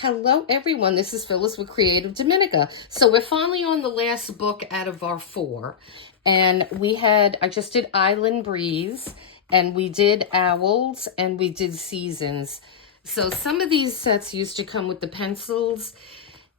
Hello everyone, this is Phyllis with CreativeDomenica. So we're finally on the last book out of our 4. And I just did Island Breeze, and we did Owls, and we did Seasons. So some of these sets used to come with the pencils,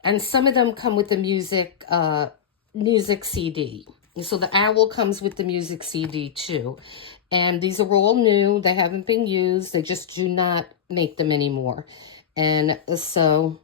and some of them come with the music CD. So the Owl comes with the music CD too. And these are all new, they haven't been used, they just do not make them anymore. And so,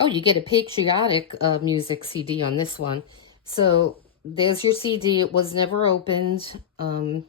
oh, you get a patriotic music CD on this one. So there's your CD. It was never opened. And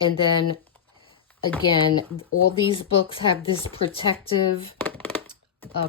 then, again, all these books have this protective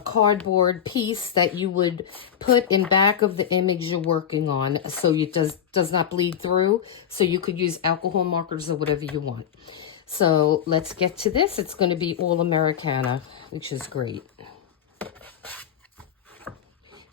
cardboard piece that you would put in back of the image you're working on so it does not bleed through. So you could use alcohol markers or whatever you want. So let's get to this. It's going to be all Americana, which is great.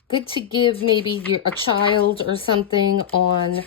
Good to give maybe a child or something on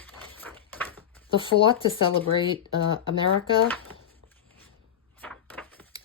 the 4th to celebrate America.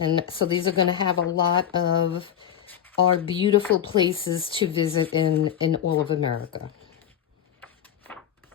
And so these are going to have a lot of our beautiful places to visit in all of America.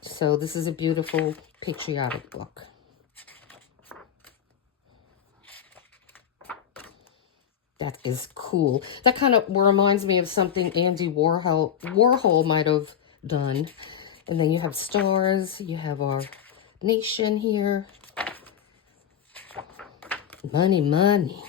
So this is a beautiful patriotic book. That is cool. That kind of reminds me of something Andy Warhol might have done. And then you have stars. You have our nation here. Money, money.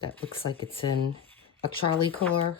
That looks like it's in a trolley car.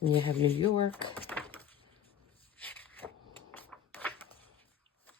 And you have New York.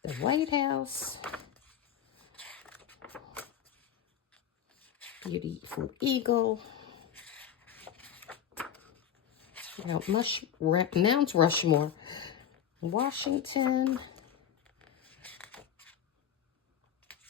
The White House. Beautiful eagle. Mount Rushmore. Washington.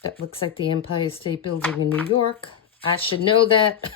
That looks like the Empire State Building in New York. I should know that.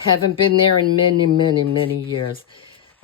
Haven't been there in many, many, many years.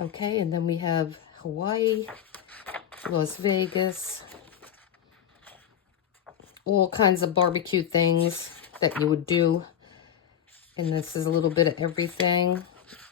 Okay, and then we have Hawaii, Las Vegas. All kinds of barbecue things that you would do. And this is a little bit of everything.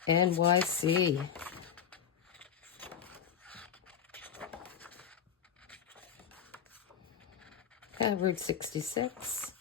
NYC. Route 66.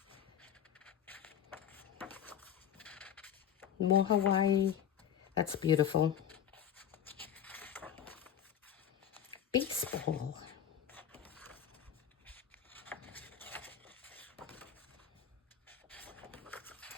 More Hawaii. That's beautiful. Baseball.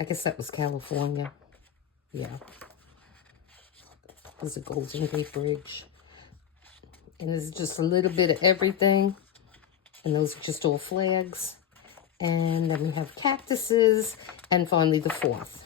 I guess that was California. Yeah. There's a Golden Gate Bridge. And there's just a little bit of everything. And those are just all flags. And then we have cactuses. And finally the 4th.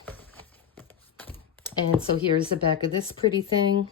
And so here's the back of this pretty thing.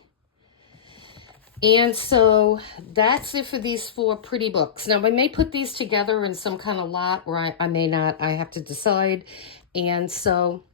And so that's it for these 4 pretty books. Now, I may put these together in some kind of lot, or I may not. I have to decide. And so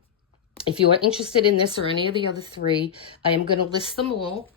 if you are interested in this or any of the other 3, I am going to list them all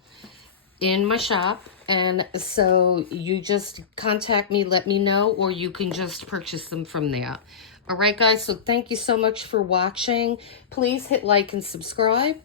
in my shop. And so you just contact me, let me know, or you can just purchase them from there. All right, guys, so thank you so much for watching. Please hit like and subscribe.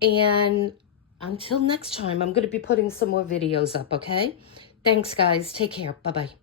And until next time, I'm going to be putting some more videos up, okay? Thanks, guys. Take care. Bye-bye.